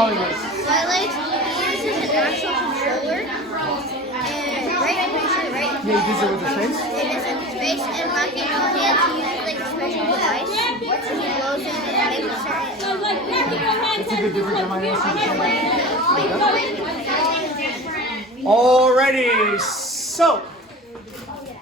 Brawley Legs? Brawley Legs, he uses an actual controller, and right, I'm pretty sure, right? Yeah, he does it with his face? It is in his face, and Rocky No Hands, he uses like a special device, which he blows in and makes a certain... That's a good difference. I might have seen. Like, Alrighty, so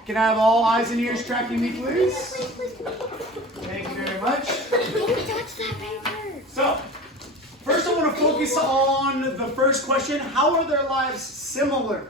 can I have all eyes and ears tracking me, please? Thank you very much. So, first I want to focus on the first question. How are their lives similar?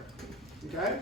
Okay.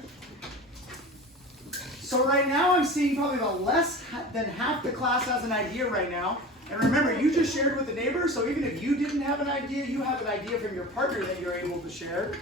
So right now I'm seeing probably the less than half the class has an idea right now. And remember, you just shared with the neighbor, so even if you didn't have an idea, you have an idea from your partner that you're able to share.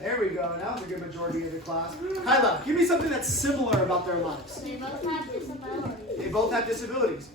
There we go. Now it's a good majority of the class. Kyla, give me something that's similar about their lives. They both have disabilities. They both have disabilities.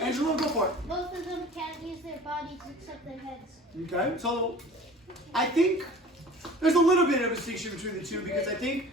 Angela, go for it. Both of them can't use their bodies except their heads. Okay, so I think there's a little bit of a distinction between the two because I think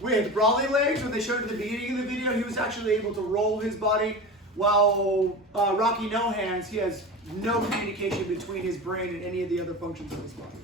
with Brawley Legs, when they showed at the beginning of the video, he was actually able to roll his body, while Rocky No Hands, he has no communication between his brain and any of the other functions of his body.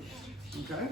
Okay.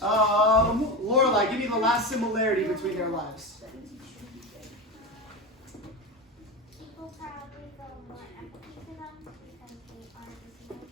Lorelai, give me the last similarity between their lives. People probably feel more empathy for them because they are disabled.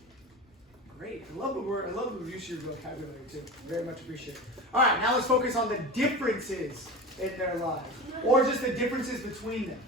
Great. I love the word. I love the use of your vocabulary too. Very much appreciate it. All right, now let's focus on the differences in their lives, or just the differences between them.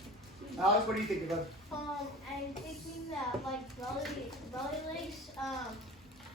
Alex, what do you think about it? I'm thinking that like Brawley Legs,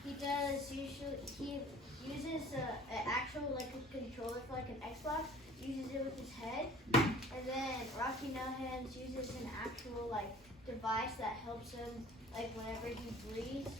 he uses an actual like a controller for like an Xbox, uses it with his head, and then Rocky No Hands uses an actual like device that helps him like whenever he breathes.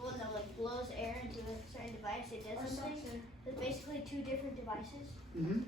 Well, no, like blows air into a certain device, it does something. It's basically two different devices. Mm-hmm.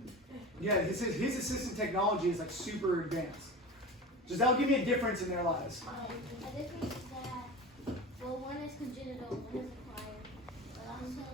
Yeah, his assistive technology is like super advanced. Giselle, give me a difference in their lives. A difference is that, well, one is congenital, one is acquired, but also,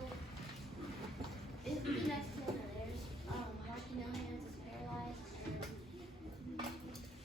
it's the next to there's Rocky No Hands is paralyzed, and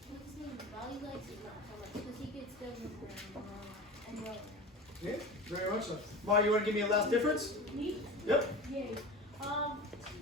what's his name? Brawley Legs is not so much, because he could still move around and roll around. Yeah, very much so. Ma, you want to give me a last difference? Me? Yep. Yay.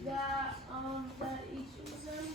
That each of them,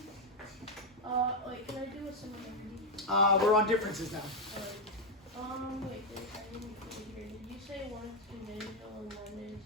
wait, can I do a similarity? We're on differences now. Wait, I didn't really hear. Did you say one is congenital and one is,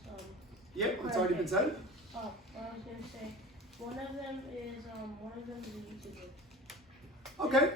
Yep, it's already been said. Oh, I was gonna say, one of them is a YouTuber. Okay.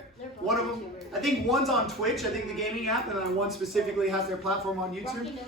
One of them, I think one's on Twitch, I think the gaming app, and then one specifically has their platform on YouTube.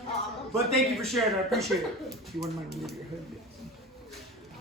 But thank you for sharing, I appreciate it. If you wouldn't mind moving your hood.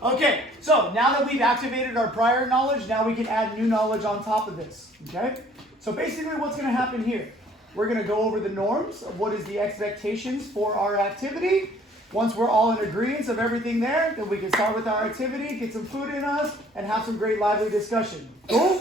Okay, so now that we've activated our prior knowledge, now we can add new knowledge on top of this. Okay? So basically what's going to happen here, we're going to go over the norms of what is the expectations for our activity. Once we're all in agreement of everything there, then we can start with our activity, get some food in us, and have some great lively discussion. Cool?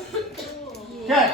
Okay.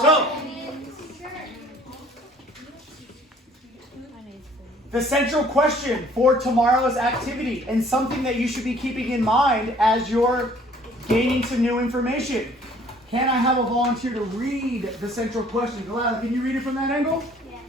So, the central question for tomorrow's activity, and something that you should be keeping in mind as you're gaining some new information. Can I have a volunteer to read the central question? Delilah, can you read it from that angle? Yes.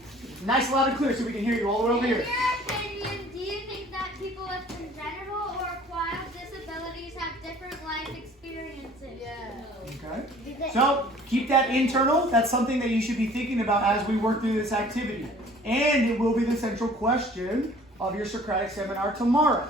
Nice, loud, and clear so we can hear you all the way over here. In your opinion, do you think that people with congenital or acquired disabilities have different life experiences? Yeah. Okay. So, keep that internal. That's something that you should be thinking about as we work through this activity. And it will be the central question of your Socratic seminar tomorrow,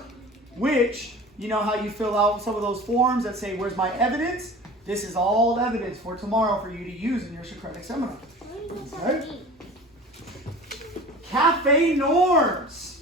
which, you know how you fill out some of those forms that say, where's my evidence? This is all evidence for tomorrow for you to use in your Socratic seminar. Okay? Cafe norms.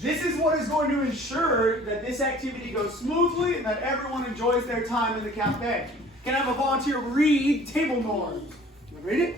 This is what is going to ensure that this activity goes smoothly and that everyone enjoys their time in the cafe. Can I have a volunteer read table norms? You read it?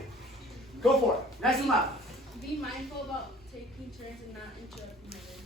Go for it. Nice and loud. Be mindful about taking turns and not interrupting others.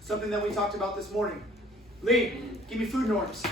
Something that we talked about this morning. Lee, give me food norms.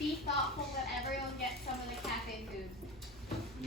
Be thoughtful when everyone gets some of the cafe food.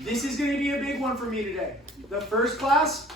This is going to be a big one for me today. The first class,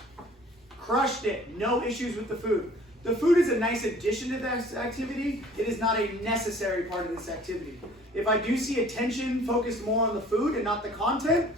crushed it. No issues with the food. The food is a nice addition to this activity. It is not a necessary part of this activity. If I do see attention focused more on the food and not the content,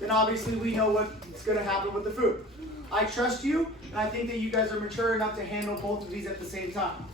then obviously we know what's going to happen with the food. I trust you, and I think that you guys are mature enough to handle both of these at the same time.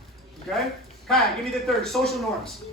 Okay? Kaya, give me the third, social norms.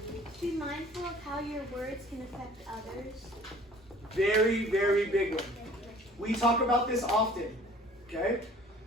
Be mindful of how your words can affect others. Very, very big one. We talk about this often. Okay?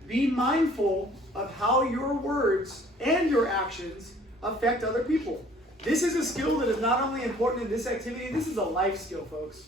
Be mindful of how your words and your actions affect other people. This is a skill that is not only important in this activity, this is a life skill, folks.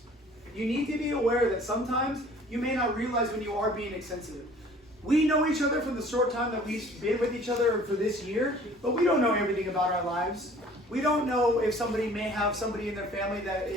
You need to be aware that sometimes you may not realize when you are being insensitive. We know each other from the short time that we've been with each other for this year, but we don't know everything about our lives. We don't know if somebody may have somebody in their family that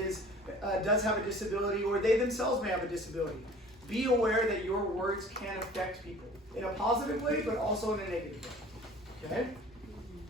does have a disability, or they themselves may have a disability. Be aware that your words can affect people in a positive way, but also in a negative way. Okay?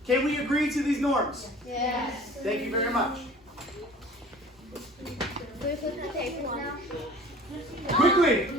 Can we agree to these norms? Yes. Thank you very much. Quickly,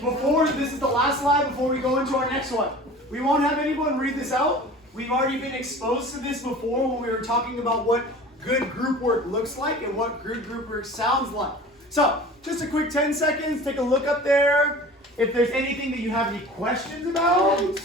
before this is the last slide before we go into our next one. We won't have anyone read this out. We've already been exposed to this before when we were talking about what good group work looks like and what good group work sounds like. So, just a quick 10 seconds, take a look up there. If there's anything that you have any questions about.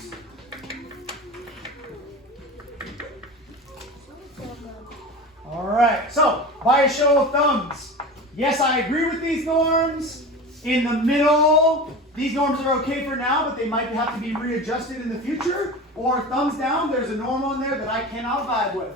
Alright, so by a show of thumbs, yes, I agree with these norms. In the middle, these norms are okay for now, but they might have to be readjusted in the future. Or thumbs down, there's a norm on there that I cannot vibe with.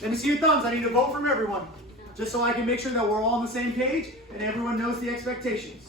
Let me see your thumbs. I need a vote from everyone, just so I can make sure that we're all on the same page and everyone knows the expectations.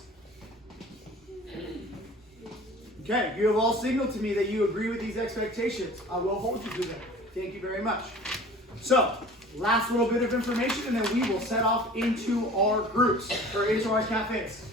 Okay, you have all signaled to me that you agree with these expectations. I will hold you to them. Thank you very much. So, last little bit of information, and then we will set off into our groups, or into our cafes.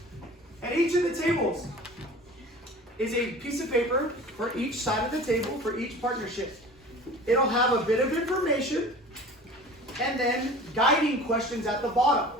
At each of the tables is a piece of paper for each side of the table, for each partnership. It'll have a bit of information, and then guiding questions at the bottom.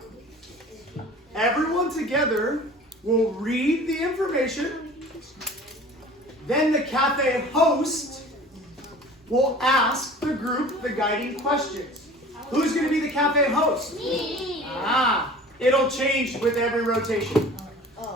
Everyone together will read the information. Then the cafe host will ask the group the guiding questions. Who's going to be the cafe host? Me. It'll change with every rotation.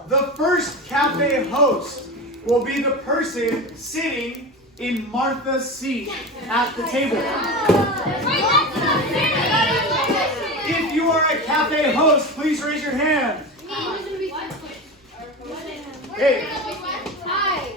The first cafe host will be the person sitting in Martha's seat at the table. If you are a cafe host, please raise your hand. Hey,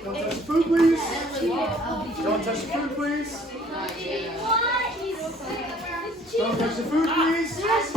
don't touch the food, please. Don't touch the food, please. Don't touch the food, please. Don't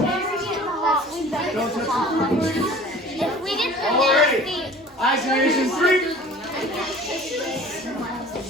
touch the food, please. If we get Alrighty. Eyes and ears in 3.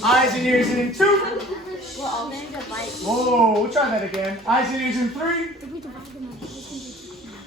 Eyes and ears in 2. Whoa, we'll try that again. Eyes and ears in 3.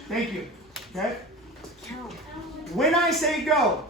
Thank you. Okay. When I say go,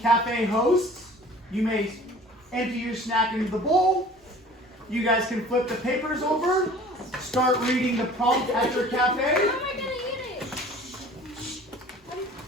cafe hosts, you may empty your snack into the bowl. You guys can flip the papers over. Start reading the prompt at your cafe.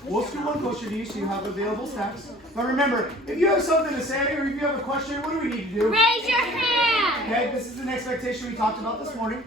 We'll scoot one closer to you so you have available snacks. But remember, if you have something to say or if you have a question, what do we need to do? Raise your hand. Okay, this is an expectation we talked about this morning.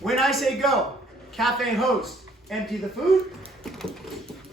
When I say go, cafe host, empty the food,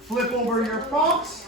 flip over your prompts,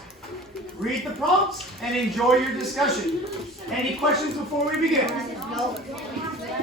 read the prompts, and enjoy your discussion. Any questions before we begin? No.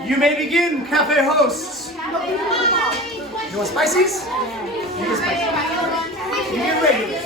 You may begin, cafe hosts. You want spices? You get spicy. You get regular.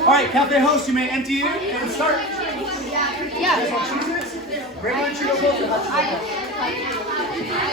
All right, cafe host, you may empty it and start. Yeah. You guys want Cheez-Its? Regular Cheeto Puffs or hot Cheeto Puffs?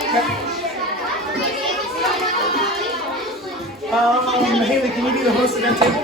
Okay. Haley, can you be the host of that table?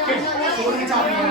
Okay, so what are we talking about?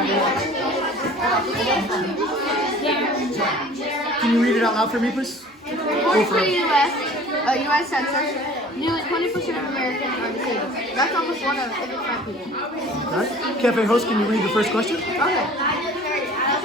Can you read it out loud for me, please? According to the U.S. Census, nearly 20% of Americans are disabled. That's almost one of every 5 people. All right. Cafe host, can you read the first question? Okay. So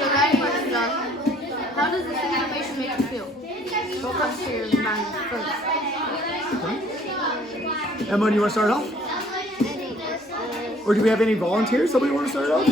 that questions are, how does this information make you feel? What comes to your mind first? Okay. Emma, do you want to start off? Or do we have any volunteers? Somebody want to start off? I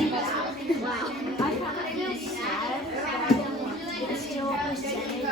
feel sad, but still actual percentage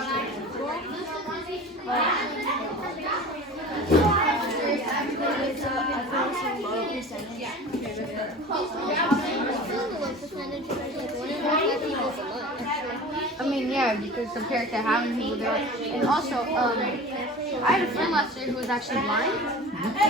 I mean, yeah, because compared to how many people there are. And also, I had a friend last year who was actually blind.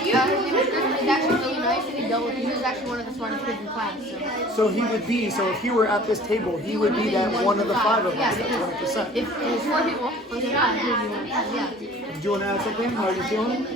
His name was Chris. He's actually really nice, and he was actually one of the smartest kids in class. So he would be, so if he were at this table, he would be that one of the 5 of us, Yeah, that's 100%. if there's 4 people, yeah. Did you want to add something? How are you feeling?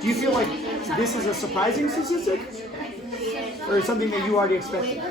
Do you feel like this is a surprising statistic? Or something that you already expected?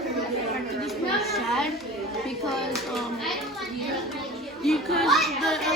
Sad because a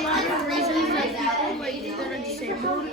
lot of reasons that people like that are disabled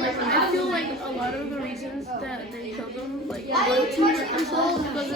like I feel like a lot of the reasons that they kill them like go to hurt themselves because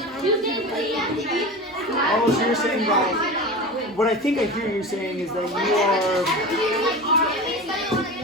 Oh, so you're saying that, what I think I hear you saying is that you are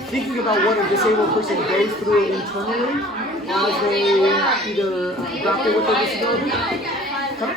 thinking about what a disabled person goes through internally as they either grapple with their disability. Huh?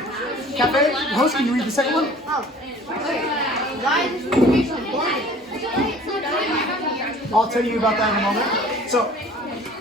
Cafe, host, can you read the second one? Oh, okay. Why is this information important? I'll tell you about that in a moment. So,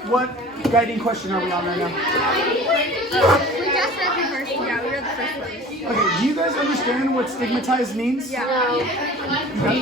what guiding question are we on right now? We just read the first one. Yeah, we read the first one. Okay, do you guys understand what stigmatized means? Yeah. Okay.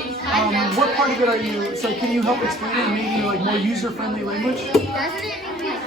What part of it are you, so can you help explain it in maybe like more user-friendly language? Doesn't it mean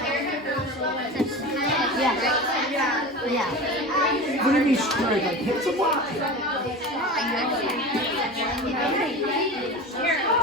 yeah. What do you mean straight? Like hit someone?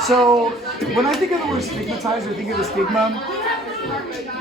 So, when I think of the word stigmatized or think of the stigma,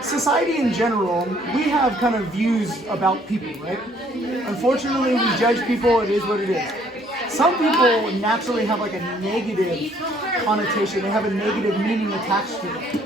society in general, we have kind of views about people, right? Unfortunately, we judge people, it is what it is. Some people naturally have like a negative connotation, they have a negative meaning attached to it.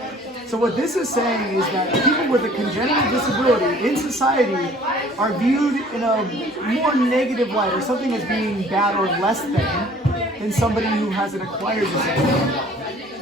So what this is saying is that people with a congenital disability in society are viewed in a more negative light, or something as being bad or less than somebody who has an acquired disability.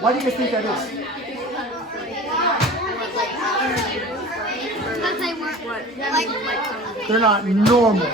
Why do you guys think that is? Because they weren't They're not normal.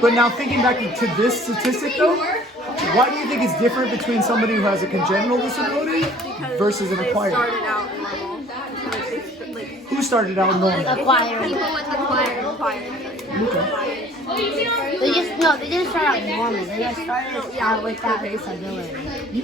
But now thinking back to this statistic though, why do you think it's different between somebody who has a congenital disability versus an acquired? Started out normal. Who started out normal? acquired. People with acquired. Okay. They didn't start out normal. They just started out with that disability.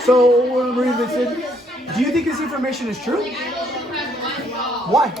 So, Marie Vincent, do you think this information is true? Why?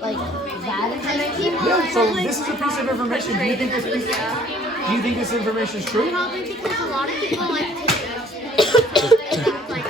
Like that information? Yeah, so this is a piece of information. Do you think this information is true? Probably because a lot of people like to like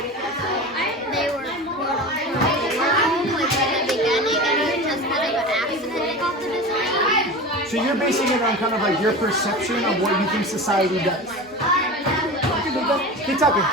they were home like in the beginning and it was just kind of an accident they got the disability. So you're basing it on kind of like your perception of what you think society does. Keep talking.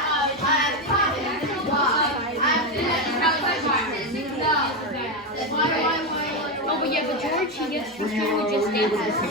oh but yeah but George he gets Were you able to see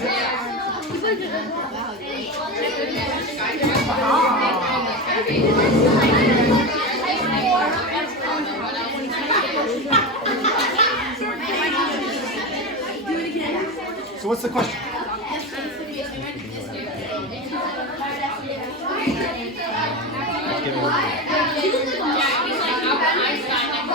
So what's the question?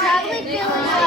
Probably feeling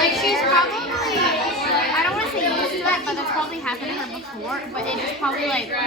Like she's probably, I don't want to say used to that, but that's probably happened to her before. But it's just probably like the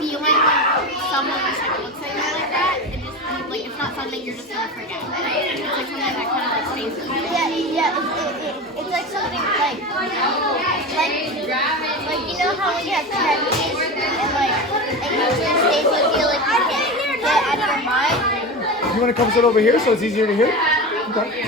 feeling when someone just like looks at you like that. It just like it's not something you're just gonna forget. It's like something that kind of like stays with you. it's like something like you know how when you have cavities and it just stays with you like you can't get out of your mind. You want to come sit over here so it's easier to hear? Okay.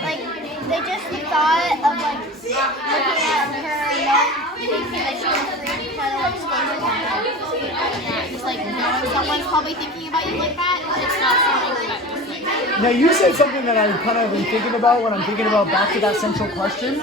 Like they just thought of like looking at her and thinking that she was free kind of like stays with her. Yeah, just like knowing someone's probably thinking about you like that. It's not something that just like. Now you said something that I've kind of been thinking about when I'm thinking about back to that central question.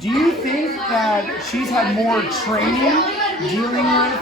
Do you think that she's had more training dealing with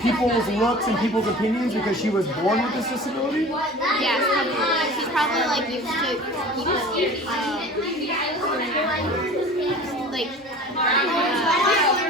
people's looks and people's opinions because she was born with this disability? Yes, probably. She's probably like used to people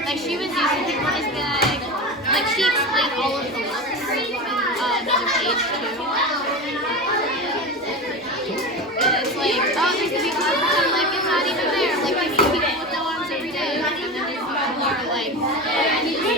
like she was used to people just being like she explained all of the looks on another page too. And it's like, oh, there's the people who pretend like it's not even there. Like I see people with no arms every day. And then there's people who are like, what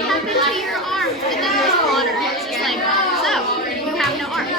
happened to your arms? And then there's Connor. It's just like, so, you have no arms.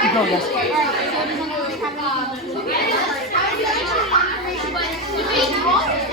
Keep going, guys.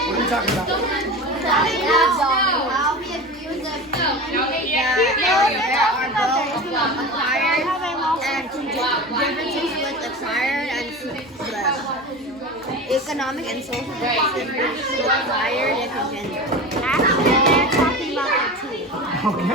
What are you talking about? How we agree with the there are both acquired and differences with acquired and the economic and social differences between acquired and congenital. Actually, they're talking about that too. Okay.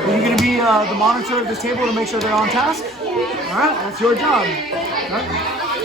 Are you going to be the monitor of this table to make sure they're on task? All right, that's your job. All right.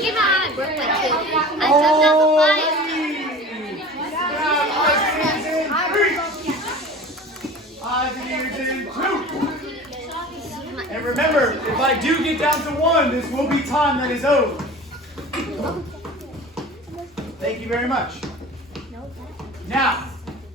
You know how I work like too. Oh, and remember, if I do get down to 1, this will be time that is owed. Thank you very much. Now,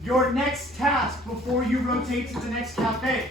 your next task before you rotate to the next cafe.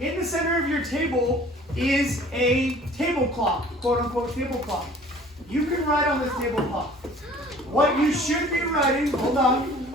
In the center of your table is a tablecloth, quote unquote tablecloth. You can write on this tablecloth. What you should be writing, hold on.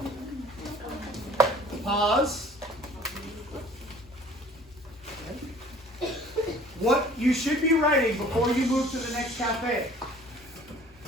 Pause. What you should be writing before you move to the next cafe.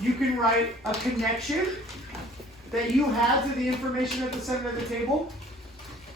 You can write a connection that you had to the information at the center of the table.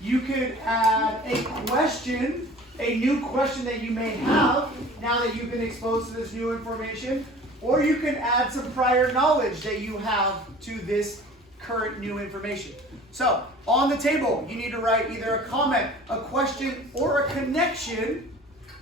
You could add a question, a new question that you may have now that you've been exposed to this new information. Or you can add some prior knowledge that you have to this current new information. So, on the table, you need to write either a comment, a question, or a connection.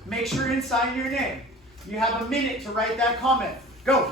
Make sure and sign your name. You have a minute to write that comment. Go.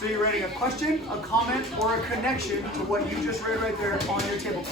So you're writing a question, a comment, or a connection to what you just read right there on your table.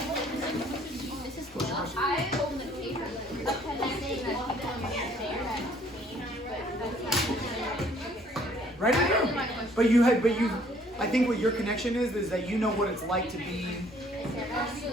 Write it down. I think what your connection is that you know what it's like to be,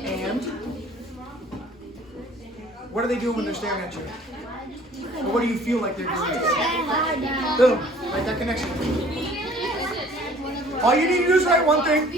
and what are they doing when they're staring at you? Or what do you feel like they're doing? Boom. Write that connection. All you need to do is write one thing.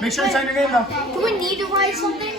Make sure you sign your name though. Do we need to write something?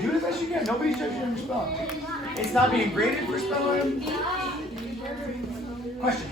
Do the best you can. Nobody's judging your spell. It's not being graded for spelling. Question.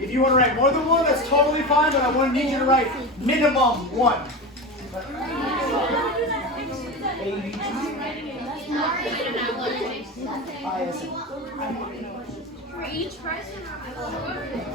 If you want to write more than one, that's totally fine, but I want to need you to write minimum 1.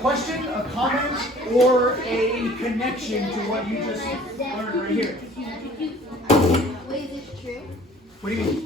Question, a comment, or a connection to what you just learned right here. Wait, is this true? What do you mean?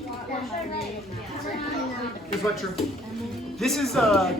Is what true? This is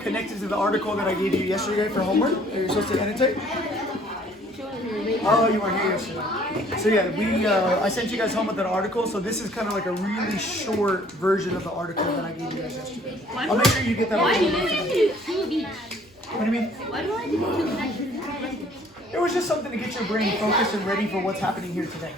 connected to the article that I gave you yesterday for homework that you're supposed to annotate. Oh, you weren't here yesterday. So yeah, I sent you guys home with that article. So this is kind of like a really short version of the article that I gave you guys yesterday. I'll make sure you get that. Why do you do 2 of each? What do you mean? Why do I do 2 of each? It was just something to get your brain focused and ready for what's happening here today.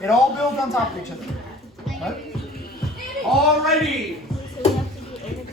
It all builds on top of each other. Right? Alrighty.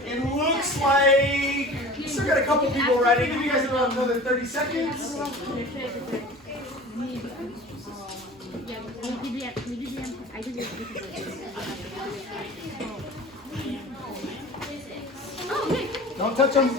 It looks like we still got a couple people writing. Give you guys about another 30 seconds. Don't touch them.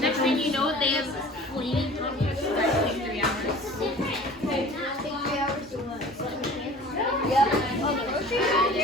Next thing you know, they have flaming contests that take 3 hours.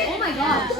Oh my gosh.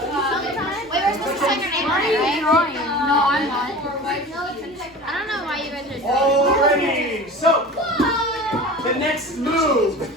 Wait, we're supposed to sign your name, right? No, I'm not. I don't know why you guys are doing Alrighty. So, the next move.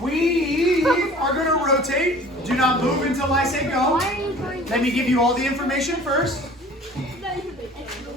We are going to rotate not move until I say go. Let me give you all the information first.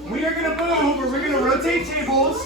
We are going to move, or we're going to rotate tables.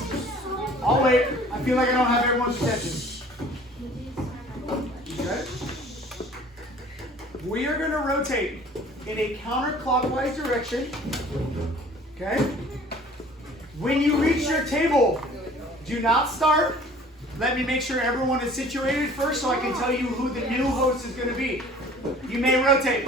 I'll wait. I feel like I don't have everyone's attention. Okay? We are going to rotate in a counterclockwise direction. Okay? When you reach your table, do not start. Let me make sure everyone is situated first so I can tell you who the new host is going to be. You may rotate.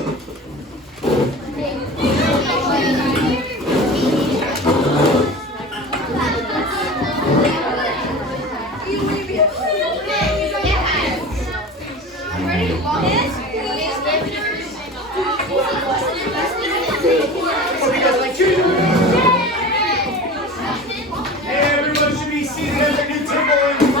Everyone should be seated at their new table in 5,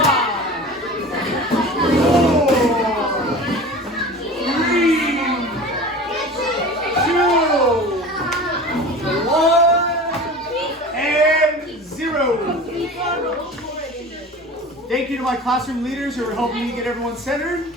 4, 3, 2, 1, and 0. Thank you to my classroom leaders who are helping me get everyone centered.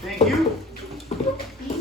Thank you.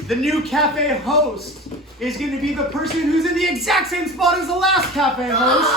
The new cafe host is going to be the person who's in the exact same spot as the last cafe host.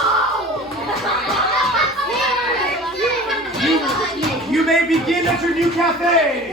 You may begin at your new cafe.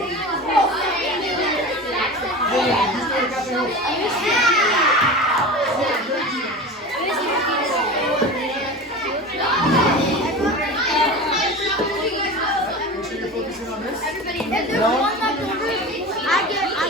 Make sure you're focusing on this. I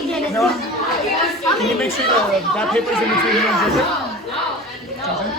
get it. No? Can you make sure that paper's in between you and Jacob? Okay.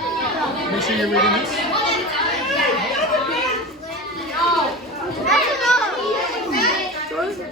Make sure you're reading this.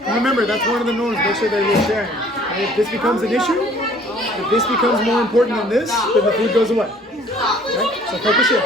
Remember, that's one of the norms. Make sure that you're sharing. And if this becomes an issue, if this becomes more important than this, then the food goes away. Okay? So focus here.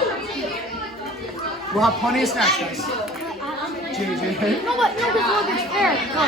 We'll have plenty of snacks, guys. JJ. No, but no, because it's fair. Go.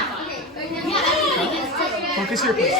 Focus here, please.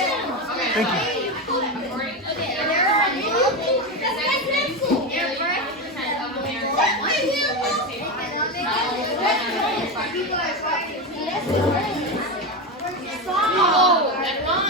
Thank you.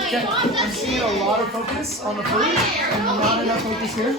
Okay, I'm seeing a lot of focus on the food and not enough focus here.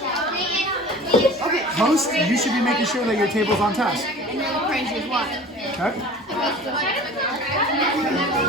Okay. Host, you should be making sure that your table's on task. And you're crazy as well. Okay?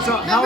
So how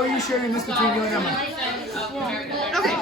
are you sharing this between you and Emma? Okay,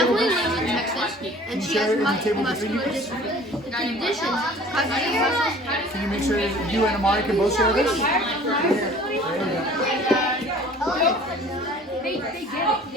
Emily lives in Texas, and she has muscular dystrophy. The condition causes muscle. Can you make sure that you and Amari can both share this?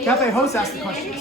Cafe host asked the questions.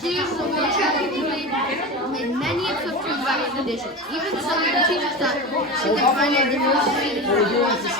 She uses a wheelchair frequently, and many of her back conditions. Even so, the teacher thought she could find a difference.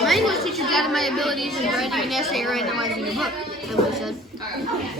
My English teacher doubted my abilities in writing an essay or analyzing a book, Emily said.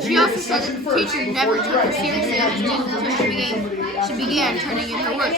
She also said that the teacher never took her seriously as a student until she began turning in her work.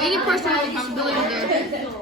Being a person with a disability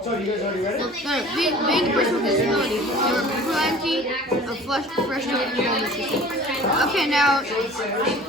being a person with a disability, there were plenty of frustrating moments. Okay, now,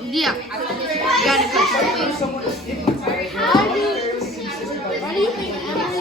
yeah, got a question, please. Why do you think she has?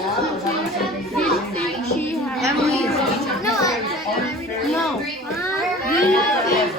Emily is No. Do you think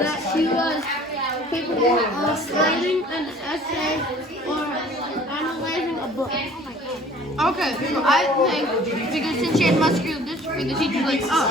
that she was capable of writing an essay or analyzing a book? okay, so I think because since she had muscular dystrophy, the teacher's like, oh,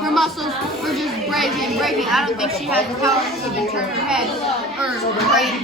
her muscles were just breaking. I don't think she has the power to even turn her head or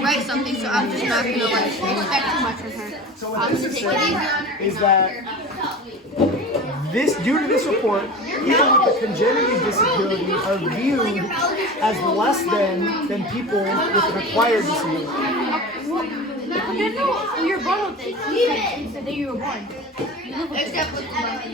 write something. So I'm just not gonna expect too much from her. So what this is saying is that due to this report, people with a congenital disability are viewed as less than people with an acquired disability. You're born with it. It's the day you were born.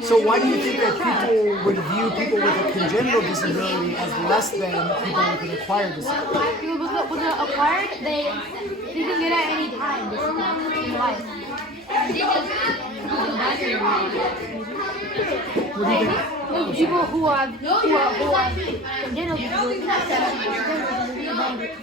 So why do you think that people would view people with a congenital disability as less than people with an acquired disability? People with the acquired, they can get at any time in life. What do you think? People who have congenital disabilities,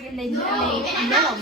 and they know them.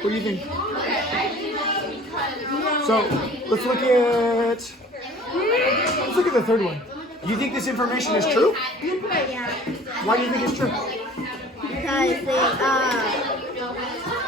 What do you think? So let's look at the third one. Do you think this information is true? Why do you think it's true? Because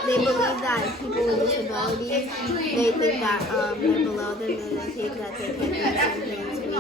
they believe that people with disabilities, they think that they're below them, and they think that they can't do the same things we do.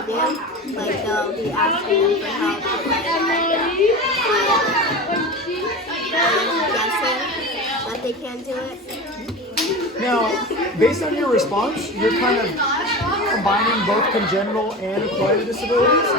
Like they'll be asking them for help, guessing that they can't do it. Now, based on your response, you're kind of combining both congenital and acquired disabilities.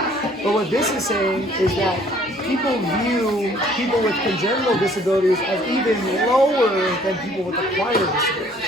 But what this is saying is that people view people with congenital disabilities as even lower than people with acquired disabilities.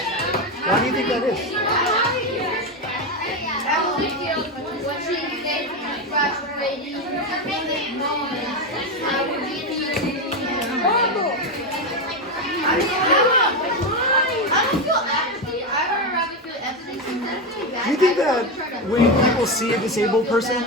Why do you think that is? Do you think that when people see a disabled person,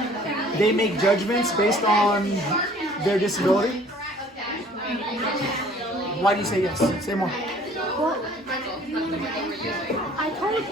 they make judgments based on their disability? Why do you say yes? Say more. Well, I told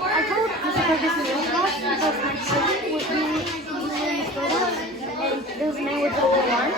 this disability class because my cousin was really photos, and there was a man with a little arm.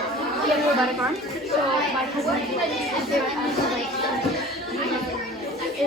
He had a robotic arm. So my cousin was like,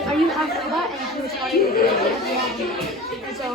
"Are you after that?" And he responded, "Yes." And so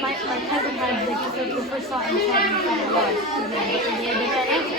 my cousin had like the first thought in his head and said it was. And then they can't answer.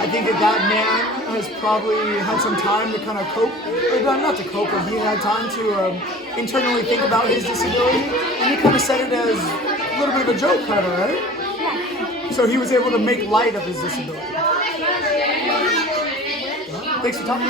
I think that man has probably had some time to kind of cope, or not to cope, but he had time to internally think about his disability, and he kind of said it as a little bit of a joke, kind of, right? Yeah. So he was able to make light of his disability. Thanks for talking.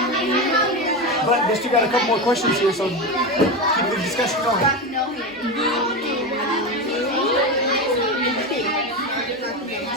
But they still got a couple more questions here, so keep the discussion going.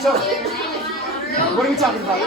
So, what are we talking about?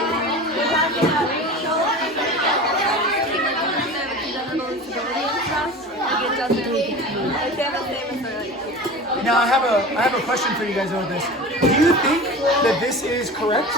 Now I have a question for you guys about this. Do you think that this is correct?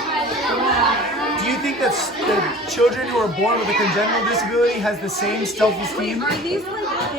Do you think that the children who are born with a congenital disability has the same self-esteem? Are these like?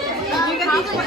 You get these from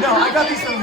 No, I got these from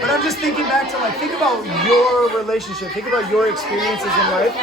But I'm just thinking back to think about your relationship, think about your experiences in life.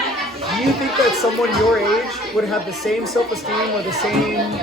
Do you think that someone your age would have the same self-esteem or the same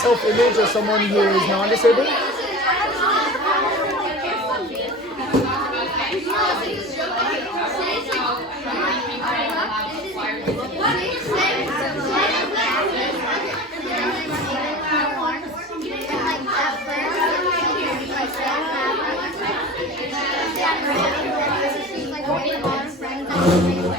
self-image as someone who is non-disabled?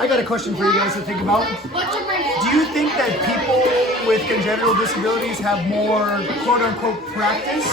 I got a question for you guys to think about. Do you think that people with congenital disabilities have more quote-unquote practice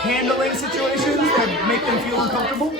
handling situations that make them feel uncomfortable?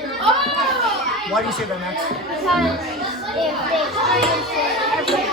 Why do you say that, Max? Because if they experience it every day,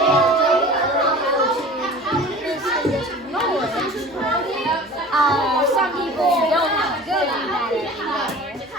some people don't have to go through that every day.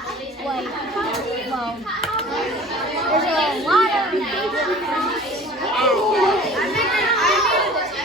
Like, well,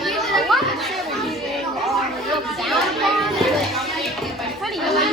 there's a lot of children people look down upon, but pretty normal.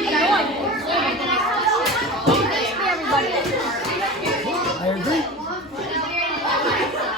Everybody else. I agree.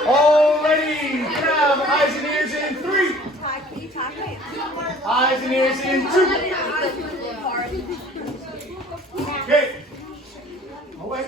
Alrighty, can I have eyes and ears in 3? Eyes and ears in 2. Okay. Oh wait.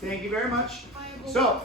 Thank you very much. So,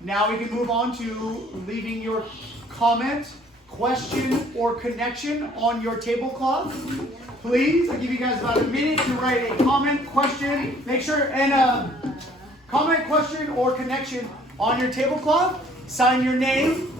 now we can move on to leaving your comment, question, or connection on your tablecloth. Please, I'll give you guys about a minute to write a comment, question, make sure, and comment, question, or connection on your tablecloth. Sign your name.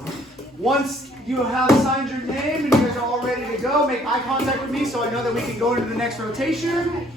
Once you have signed your name and you guys are all ready to go, make eye contact with me so I know that we can go into the next rotation.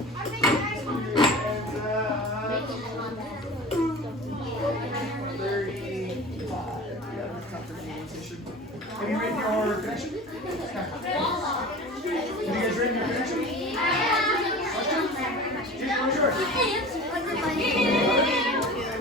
Have you written your connection? Have you guys written your connection?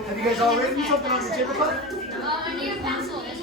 Have you guys all written something on your table pad? I need a pencil. Let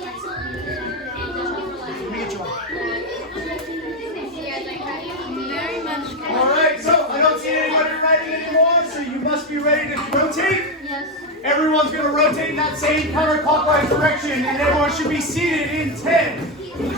me get you one. Very much. Alright, so I don't see anybody writing anymore, so you must be ready to rotate. Yes. Everyone's going to rotate in that same counterclockwise direction, and everyone should be seated in 10, 9,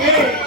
8,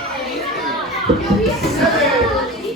7,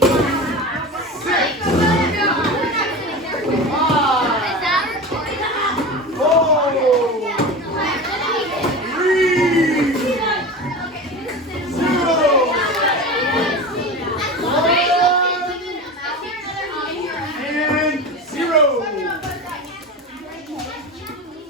6, 5, 4, 3, 0, 1, and 0.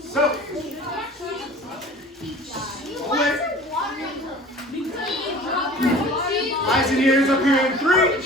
So, eyes and ears up here in 3.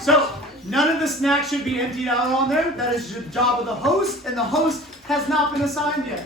So, none of the snacks should be emptied out on there. That is the job of the host, and the host has not been assigned yet.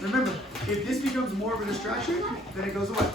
Remember, if this becomes more of a distraction, then it goes away.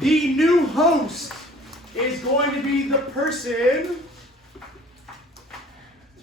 The new host is going to be the person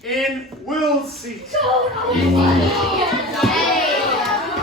in Will's seat.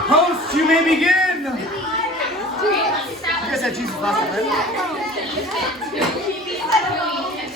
Host, you may begin. You guys had Jesus last time, right?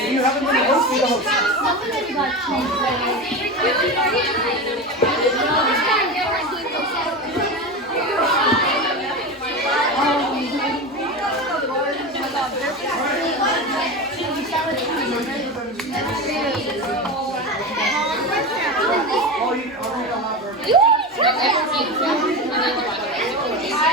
If you haven't been a host, be the host.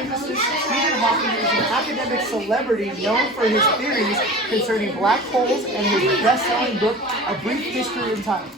Stephen Hawking is an academic celebrity known for his theories concerning black holes and his best-selling book, A Brief History in Time.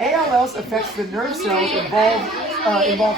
ALS affects the nerve cells involve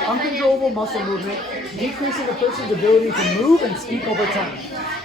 uncontrollable muscle movement, decreasing a person's ability to move and speak over time.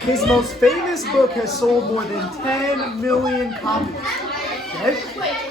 His most famous book has sold more than 10 million copies. Okay?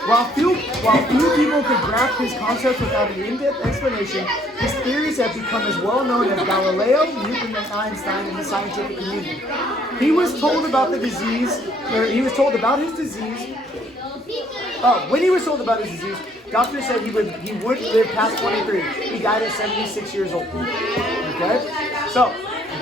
While few people could grasp his concepts without an in-depth explanation, his theories have become as well known as Galileo, Newton, and Einstein in the scientific community. He was told about the disease, or he was told about his disease. When he was told about his disease, doctors said he wouldn't live past 23. He died at 76 years old. Okay? So,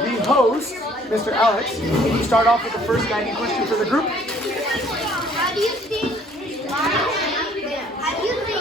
the host, Mr. Alex, can you start off with the first guiding question for the group? How do you think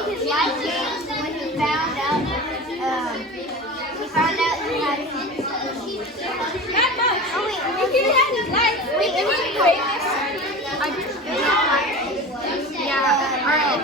his life changed when he found out he had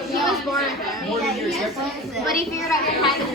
He was born, More than you expected? but he figured out he had it.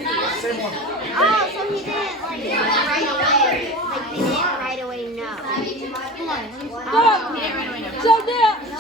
Same one. Oh, so he didn't right away. Like they didn't right away know.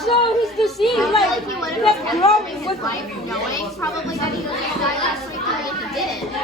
So his disease like He would kept have growing His with life knowing probably that he was going to die last week, and if he didn't.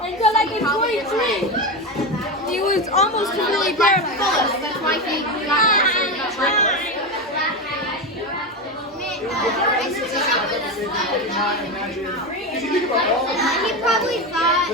until like in 23. He was almost completely paralyzed. That's why he got He probably thought. a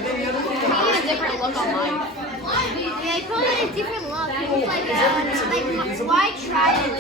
different look on life. Yeah, he probably had a different look. He was like why try to do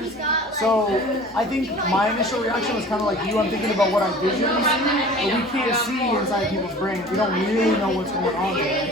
this stuff? So I think my initial reaction was kind of like you. I'm thinking about what I visually see, but we can't see inside people's brains. We don't really know what's going on there.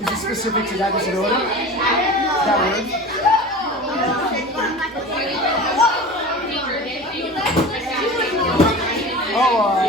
Is it specific to that disability? That word?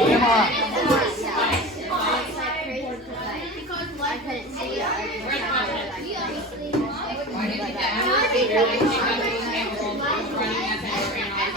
MRI. I couldn't see it.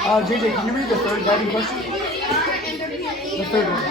JJ, can you read the third guiding question? The third one.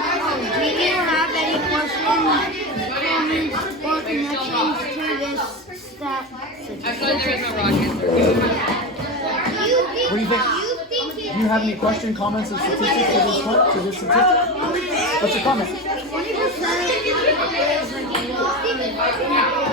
Do you have any questions, comments, or connections to this stat? Actually, there is no wrong answer. What do you think? Do you have any question, comments, or statistics to this statistic? What's your comment? 20% is like a lot of people,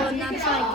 and that's like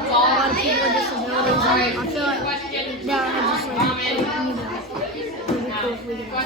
a lot of people with disabilities. And I feel like that would just like, you know, it'd be cool if we could have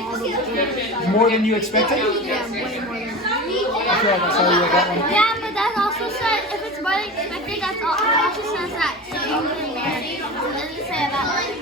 all those kids. More than you expected? Yeah, way more than that. I feel like I saw you with that one. Yeah, but that also says if it's more than expected, that's all, it also says that so you can marry. So what does it say about like?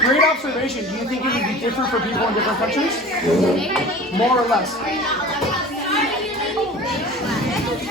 Great observation. Do you think it would be different for people in different countries? More or less?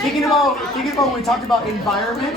Thinking about when we talked about environment,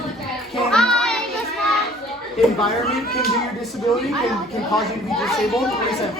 environment can do your disability, can cause you to be disabled. What do you say?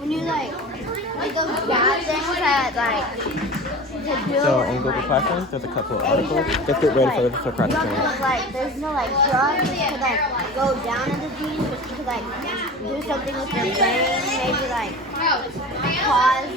When you like those bad things that like. So, angle the question, there's a couple of articles. Just get ready for the Socratic training. Like, there's no like drugs to like go down in the genes, but you could like do something with your brain, maybe like cause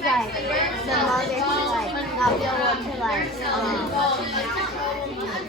like the mother to like not be able to like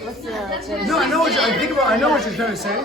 what's the No, I know what you're trying to say.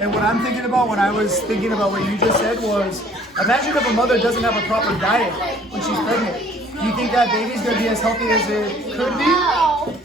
And what I'm thinking about when I was thinking about what you just said was, imagine if a mother doesn't have a proper diet when she's pregnant. Do you think that baby's going to be as healthy as it could be?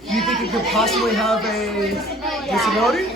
Do you think it could possibly have a disability?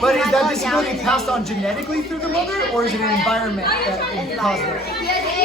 But is that disability passed on genetically through the mother, or is it an environment that caused it?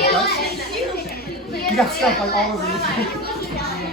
Yes? You got stuff like all over you.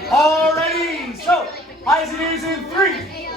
Alrighty, so eyes and ears in 3.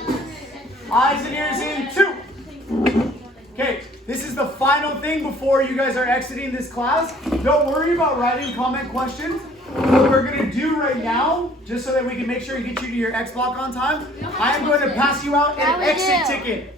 Eyes and ears in 2. Okay, this is the final thing before you guys are exiting this class. Don't worry about writing comment questions. What we're going to do right now, just so that we can make sure we get you to your X block on time, I am going to pass you out an exit ticket.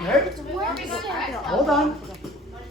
Okay? Hold on.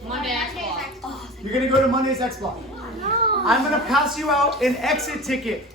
Monday X block. You're going to go to Monday's X block. I'm going to pass you out an exit ticket.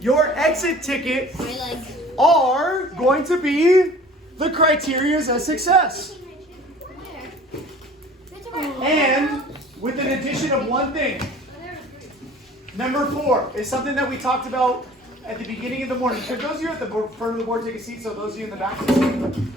Your exit ticket are going to be the criterias of success. And with an addition of one thing. Number 4 is something that we talked about at the beginning of the morning. Could those of you at the front of the board take a seat, so those of you in the back?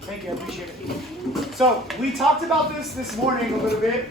Thank you, I appreciate it. So we talked about this morning a little bit,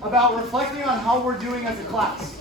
about reflecting on how we're doing as a class.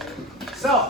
So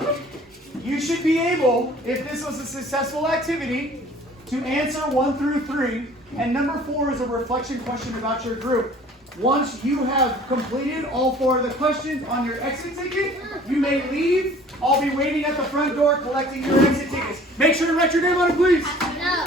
you should be able, if this was a successful activity, to answer 1 through 3. And number 4 is a reflection question about your group. Once you have completed all 4 of the questions on your exit ticket, you may leave. I'll be waiting at the front door collecting your exit tickets. Make sure to write your name on it, please. No.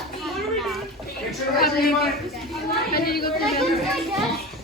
Make sure to write your name on it.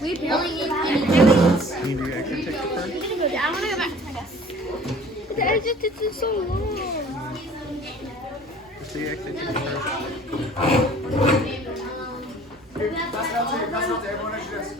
We barely eat any. You need your exit ticket first? I want to go back to my desk. The exit ticket is so long. What's your exit ticket first? Pass it out to everyone at your desk.